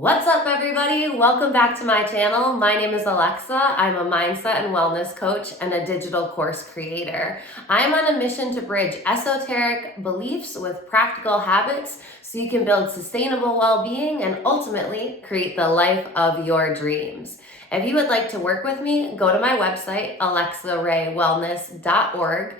What's up, everybody? Welcome back to my channel. My name is Alexa. I'm a mindset and wellness coach and a digital course creator. I'm on a mission to bridge esoteric beliefs with practical habits so you can build sustainable well-being and ultimately create the life of your dreams. If you would like to work with me, go to my website, alexaraewellness.org.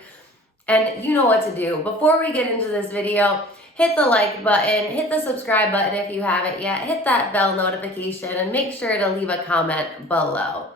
And you know what to do. Before we get into this video, hit the like button, hit the subscribe button if you haven't yet, hit that bell notification, and make sure to leave a comment below.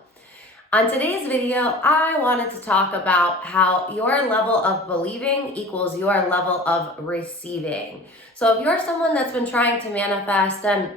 On today's video, I wanted to talk about how your level of believing equals your level of receiving. So if you're someone that's been trying to manifest and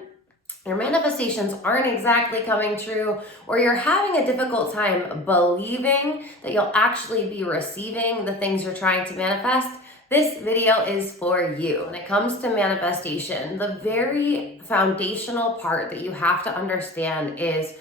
your manifestations aren't exactly coming true, or you're having a difficult time believing that you'll actually be receiving the things you're trying to manifest, this video is for you. When it comes to manifestation, the very foundational part that you have to understand is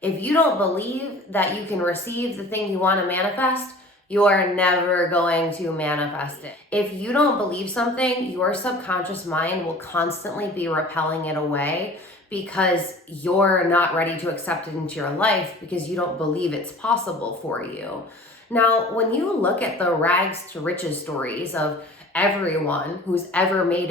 if you don't believe that you can receive the thing you want to manifest, you are never going to manifest it. If you don't believe something, your subconscious mind will constantly be repelling it away because you're not ready to accept it into your life because you don't believe it's possible for you. Now, when you look at the rags to riches stories of everyone who's ever made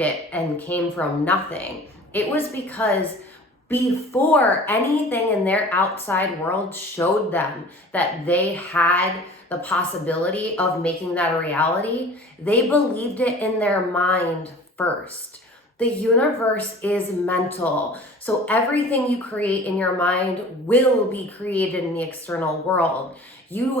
it and came from nothing, it was because before anything in their outside world showed them that they had the possibility of making that a reality, they believed it in their mind first. The universe is mental, so everything you create in your mind will be created in the external world. You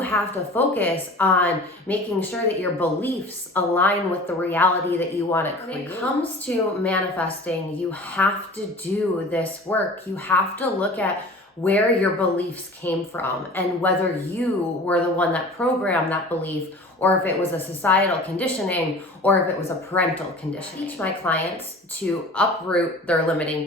have to focus on making sure that your beliefs align with the reality that you want to create. When it comes to manifesting, you have to do this work. You have to look at where your beliefs came from and whether you were the one that programmed that belief, or if it was a societal conditioning, or if it was a parental conditioning. I teach my clients to uproot their limiting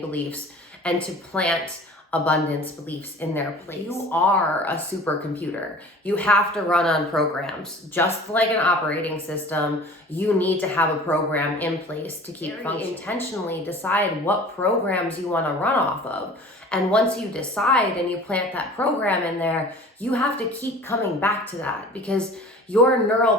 beliefs and to plant abundance beliefs in their place. You are a supercomputer. You have to run on programs. Just like an operating system, you need to have a program in place to keep functioning. Intentionally decide what programs you want to run off of. And once you decide and you plant that program in there, you have to keep coming back to that because your neural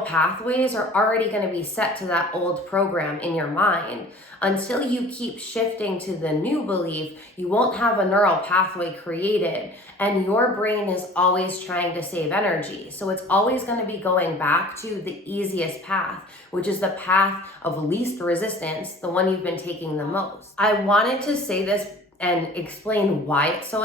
pathways are already going to be set to that old program in your mind. Until you keep shifting to the new belief, you won't have a neural pathway created, and your brain is always trying to save energy. So it's always going to be going back to the easiest path, which is the path of least resistance, the one you've been taking the most. I wanted to say this and explain why it's so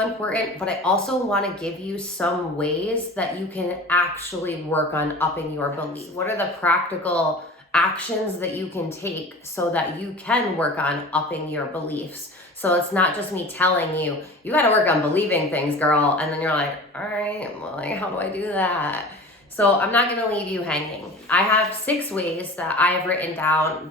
important, but I also want to give you some ways that you can actually work on upping your belief. What are the practical actions that you can take so that you can work on upping your beliefs? So it's not just me telling you, you got to work on believing things, girl. And then you're like, all right, well, like, how do I do that? So I'm not going to leave you hanging. I have 6 ways that I've written down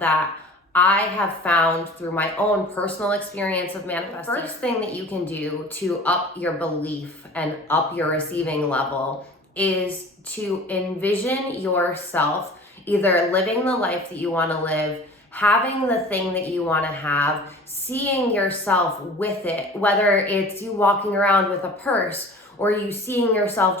that I have found through my own personal experience of manifesting. The first thing that you can do to up your belief and up your receiving level is to envision yourself either living the life that you want to live, having the thing that you want to have, seeing yourself with it, whether it's you walking around with a purse, or you seeing yourself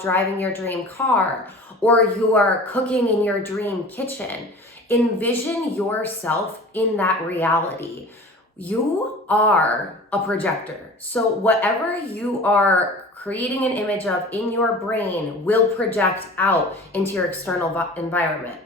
driving your dream car, or you are cooking in your dream kitchen. Envision yourself in that reality. You are a projector. So whatever you are creating an image of in your brain will project out into your external environment.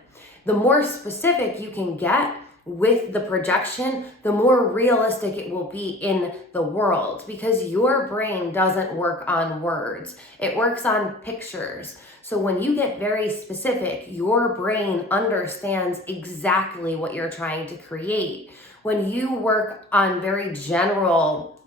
The more specific you can get with the projection, the more realistic it will be in the world, because your brain doesn't work on words. It works on pictures. So when you get very specific, your brain understands exactly what you're trying to create. When you work on very general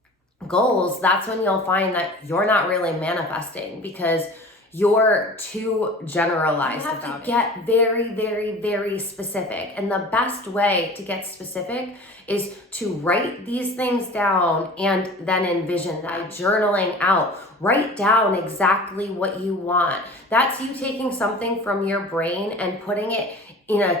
goals, that's when you'll find that you're not really manifesting because you're too generalized about it. You have to get very, very, very specific. And the best way to get specific is to write these things down and then envision that. Journaling out, write down exactly what you want. That's you taking something from your brain and putting it in a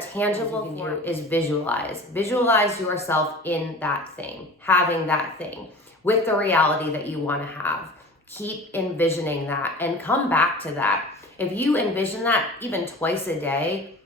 tangible form. Is visualize. Visualize yourself in that thing, having that thing. with the reality that you want to have. Keep envisioning that and come back to that. If you envision that even twice a day,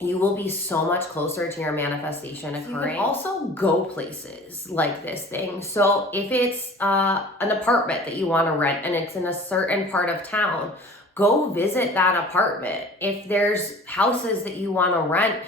you will be so much closer to your manifestation occurring. You can also go places like this thing. So if it's an apartment that you want to rent and it's in a certain part of town, go visit that apartment. If there's houses that you want to rent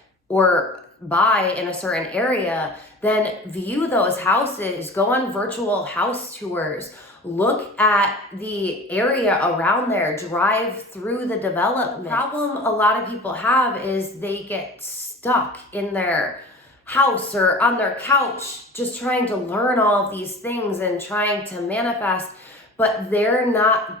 or buy in a certain area, then view those houses, go on virtual house tours, look at the area around there, drive through the development. The problem a lot of people have is they get stuck in their house or on their couch just trying to learn all of these things and trying to manifest, but they're not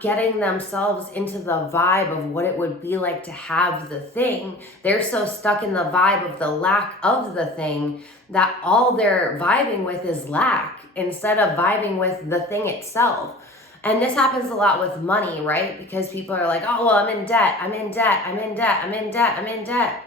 getting themselves into the vibe of what it would be like to have the thing. They're so stuck in the vibe of the lack of the thing that all they're vibing with is lack instead of vibing with the thing itself. And this happens a lot with money, right? Because people are like, oh, well, I'm in debt, I'm in debt, I'm in debt, I'm in debt, I'm in debt.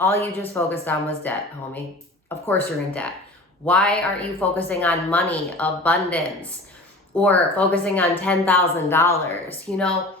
All you just focused on was debt, homie. Of course you're in debt. Why aren't you focusing on money, abundance, or focusing on $10,000? You know,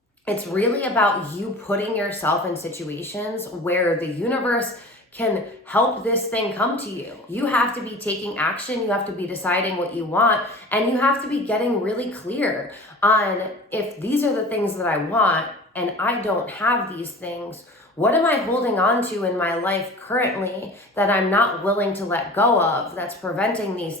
it's really about you putting yourself in situations where the universe can help this thing come to you. You have to be taking action. You have to be deciding what you want, and you have to be getting really clear on if these are the things that I want and I don't have these things. What am I holding on to in my life currently that I'm not willing to let go of that's preventing these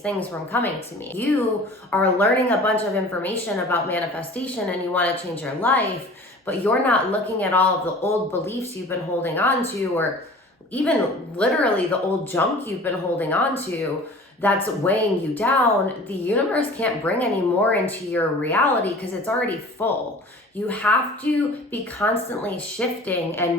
things from coming to me? You are learning a bunch of information about manifestation and you want to change your life, but you're not looking at all of the old beliefs you've been holding on to, or even literally the old junk you've been holding on to that's weighing you down. The universe can't bring any more into your reality because it's already full. You have to be constantly shifting and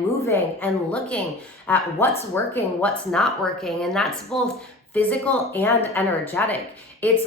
moving and looking at what's working, what's not working. And that's both physical and energetic. It's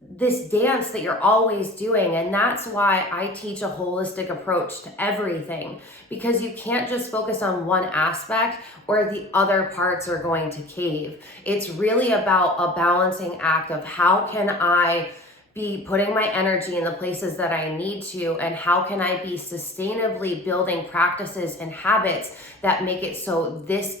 this dance that you're always doing. And that's why I teach a holistic approach to everything, because you can't just focus on one aspect or the other parts are going to cave. It's really about a balancing act of how can I be putting my energy in the places that I need to, and how can I be sustainably building practices and habits that make it so this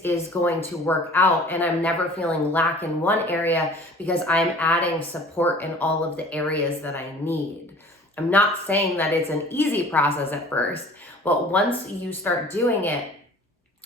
is going to work out and I'm never feeling lack in one area because I'm adding support in all of the areas that I need. I'm not saying that it's an easy process at first, but once you start doing it,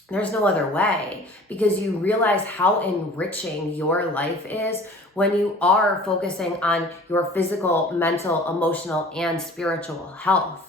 there's no other way, because you realize how enriching your life is when you are focusing on your physical, mental, emotional, and spiritual health.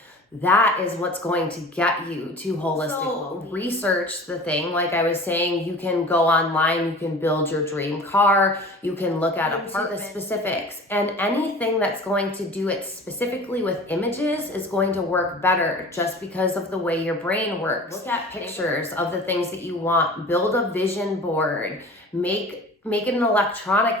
That is what's going to get you to holistic well-being. Research the thing. Like I was saying, you can go online, you can build your dream car, you can look at the specifics, and anything that's going to do it specifically with images is going to work better just because of the way your brain works. Look at pictures of the things that you want, build a vision board, make it an electronic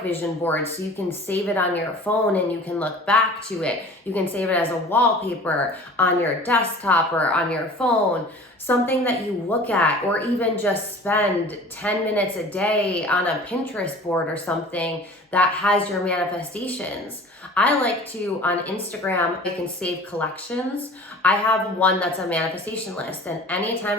vision board so you can save it on your phone and you can look back to it. You can save it as a wallpaper on your desktop or on your phone, something that you look at, or even just spend 10 minutes a day on a Pinterest board or something that has your manifestations. I like to, on Instagram, I can save collections. I have one that's a manifestation list, and anytime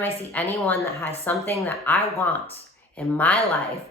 I see anyone that has something that I want in my life,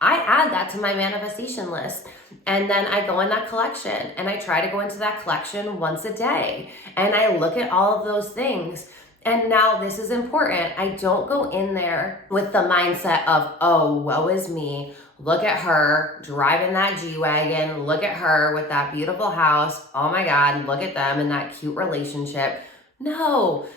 I add that to my manifestation list, and then I go in that collection and I try to go into that collection once a day and I look at all of those things. And now this is important. I don't go in there with the mindset of, oh, woe is me. Look at her driving that G-Wagon. Look at her with that beautiful house. Oh my God, look at them in that cute relationship. No,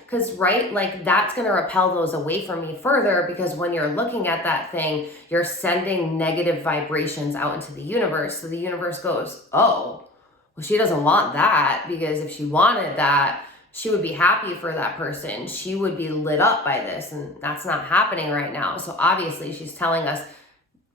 because right, like that's going to repel those away from me further, because when you're looking at that thing, you're sending negative vibrations out into the universe. So the universe goes, oh, well, she doesn't want that, because if she wanted that, she would be happy for that person. She would be lit up by this, and that's not happening right now. So obviously she's telling us,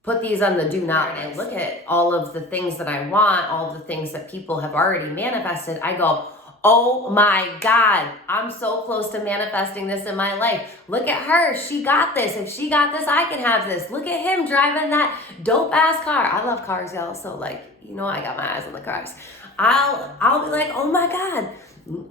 put these on the do not. And I look at all of the things that I want, all of the things that people have already manifested. I go, oh my God, I'm so close to manifesting this in my life. Look at her, she got this. If she got this, I can have this. Look at him driving that dope ass car. I love cars, y'all. So like, you know, I got my eyes on the cars. I'll be like, oh my God,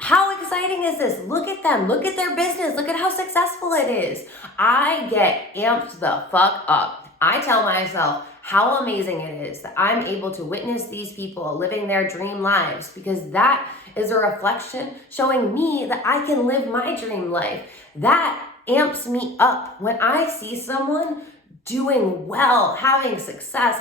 how exciting is this? Look at them, look at their business, look at how successful it is. I get amped the fuck up. I tell myself how amazing it is that I'm able to witness these people living their dream lives, because that is a reflection showing me that I can live my dream life. That amps me up when I see someone doing well, having success,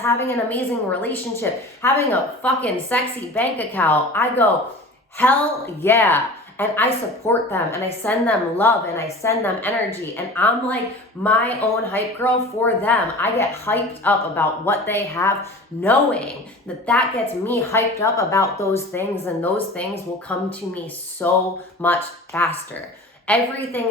having an amazing relationship, having a fucking sexy bank account. I go, hell yeah. And I support them and I send them love and I send them energy. And I'm like my own hype girl for them. I get hyped up about what they have, knowing that that gets me hyped up about those things, and those things will come to me so much faster. Everything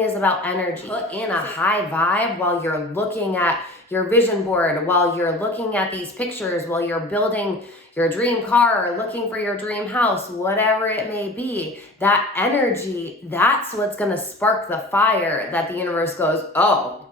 is about energy. Put in a high vibe while you're looking at your vision board, while you're looking at these pictures, while you're building your dream car or looking for your dream house, whatever it may be. That energy, that's what's gonna spark the fire that the universe goes, oh,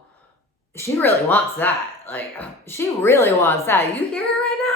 she really wants that. Like, she really wants that. You hear her right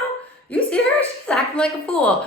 now? You see her? She's acting like a fool.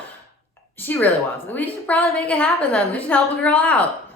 She really wants it. We should probably make it happen then. We should help a girl out.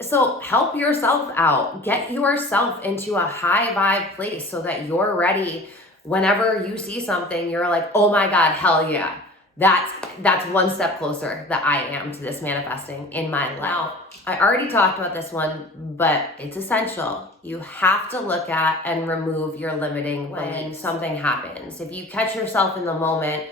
So help yourself out. Get yourself into a high vibe place so that you're ready. Whenever you see something, you're like, oh my God, hell yeah. That's one step closer that I am to this manifesting in my life. Now, I already talked about this one, but it's essential. You have to look at and remove your limiting beliefs when something happens. If you catch yourself in the moment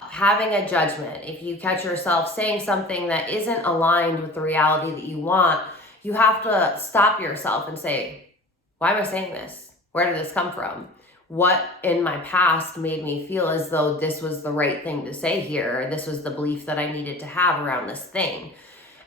having a judgment, if you catch yourself saying something that isn't aligned with the reality that you want, you have to stop yourself and say, why am I saying this? Where did this come from? What in my past made me feel as though this was the right thing to say here, or this was the belief that I needed to have around this thing?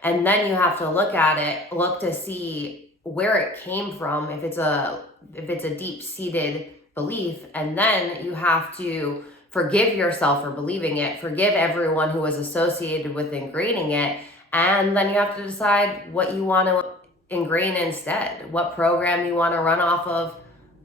And then you have to look at it, look to see where it came from, if it's a deep-seated belief, and then you have to forgive yourself for believing it, forgive everyone who was associated with ingraining it, and then you have to decide what you want to ingrain instead, what program you want to run off of.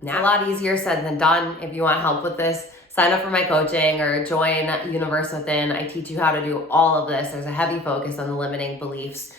Now, a lot easier said than done. If you want help with this, sign up for my coaching or join Universe Within. I teach you how to do all of this. There's a heavy focus on the limiting beliefs,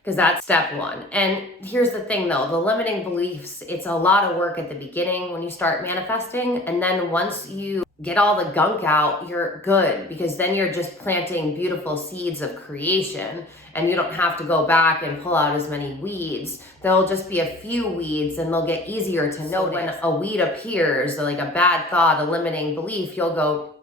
because that's step one. And here's the thing though, the limiting beliefs, it's a lot of work at the beginning when you start manifesting. And then once you get all the gunk out, you're good, because then you're just planting beautiful seeds of creation, and you don't have to go back and pull out as many weeds. There'll just be a few weeds and they'll get easier to notice. So when a weed appears, like a bad thought, a limiting belief, you'll go,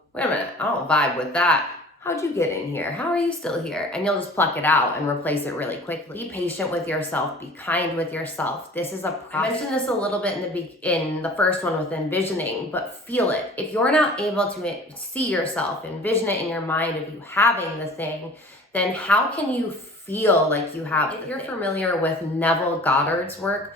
wait a minute, I don't vibe with that. How'd you get in here? How are you still here? And you'll just pluck it out and replace it really quickly. Be patient with yourself. Be kind with yourself. This is a process. I mentioned this a little bit in the first one with envisioning, but feel it. If you're not able to see yourself, envision it in your mind of you having the thing, then how can you feel like you have it? If you're familiar with Neville Goddard's work,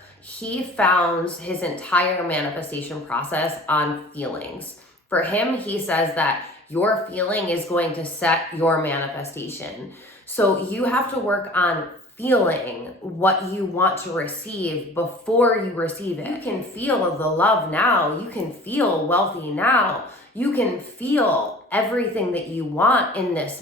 he founds his entire manifestation process on feelings. For him, he says that your feeling is going to set your manifestation. So you have to work on feeling what you want to receive before you receive it. You can feel the love now. You can feel wealthy now. You can feel everything that you want in this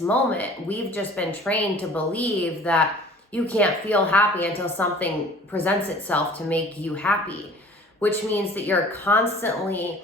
moment. We've just been trained to believe that you can't feel happy until something presents itself to make you happy, which means that you're constantly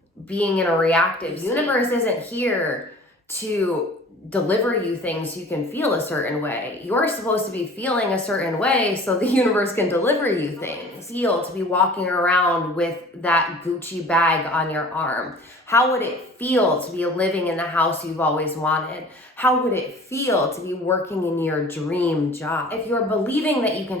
being in a reactive state. The universe isn't here to deliver you things you can feel a certain way. You're supposed to be feeling a certain way so the universe can deliver you things. Feel to be walking around with that Gucci bag on your arm. How would it feel to be living in the house you've always wanted? How would it feel to be working in your dream job? If you're believing that you can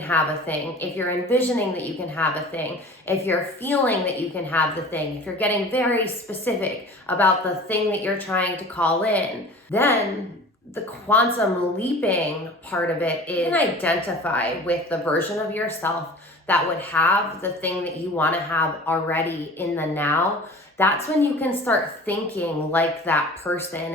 have a thing, if you're envisioning that you can have a thing, if you're feeling that you can have the thing, if you're getting very specific about the thing that you're trying to call in, then the quantum leaping part of it is identify with the version of yourself that would have the thing that you want to have already in the now. that's when you can start thinking like that person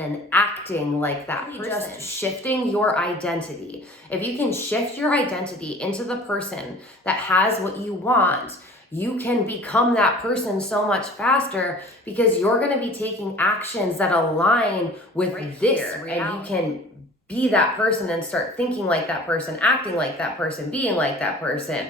and acting like that person. Just shifting your identity. If you can shift your identity into the person that has what you want, you can become that person so much faster because you're going to be taking actions that align with this reality. And you can be that person and start thinking like that person, acting like that person, being like that person.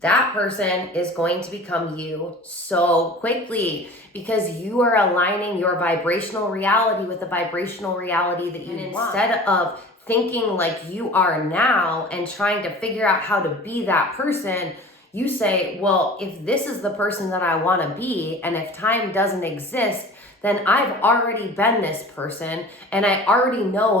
That person is going to become you so quickly because you are aligning your vibrational reality with the vibrational reality that you want. Instead of thinking like you are now and trying to figure out how to be that person, you say, well, if this is the person that I want to be, and if time doesn't exist, then I've already been this person and I already know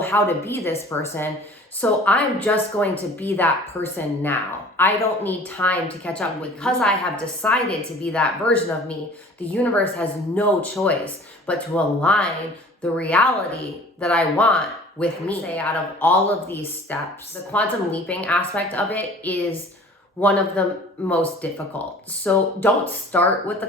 how to be this person. So I'm just going to be that person now. I don't need time to catch up with. Because I have decided to be that version of me, the universe has no choice but to align the reality that I want with me. Say out of all of these steps, the quantum leaping aspect of it is one of the most difficult. So don't start with the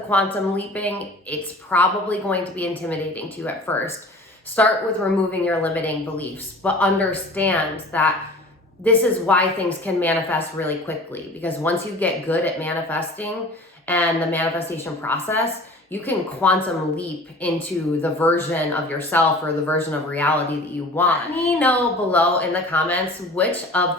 quantum leaping. It's probably going to be intimidating to you at first. Start with removing your limiting beliefs, but understand that this is why things can manifest really quickly, because once you get good at manifesting and the manifestation process, you can quantum leap into the version of yourself or the version of reality that you want. Let me know below in the comments which of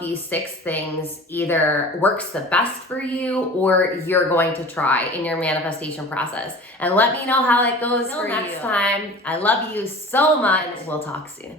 these 6 things either works the best for you or you're going to try in your manifestation process. And let me know how it goes for you. Until next time, I love you so much. We'll talk soon.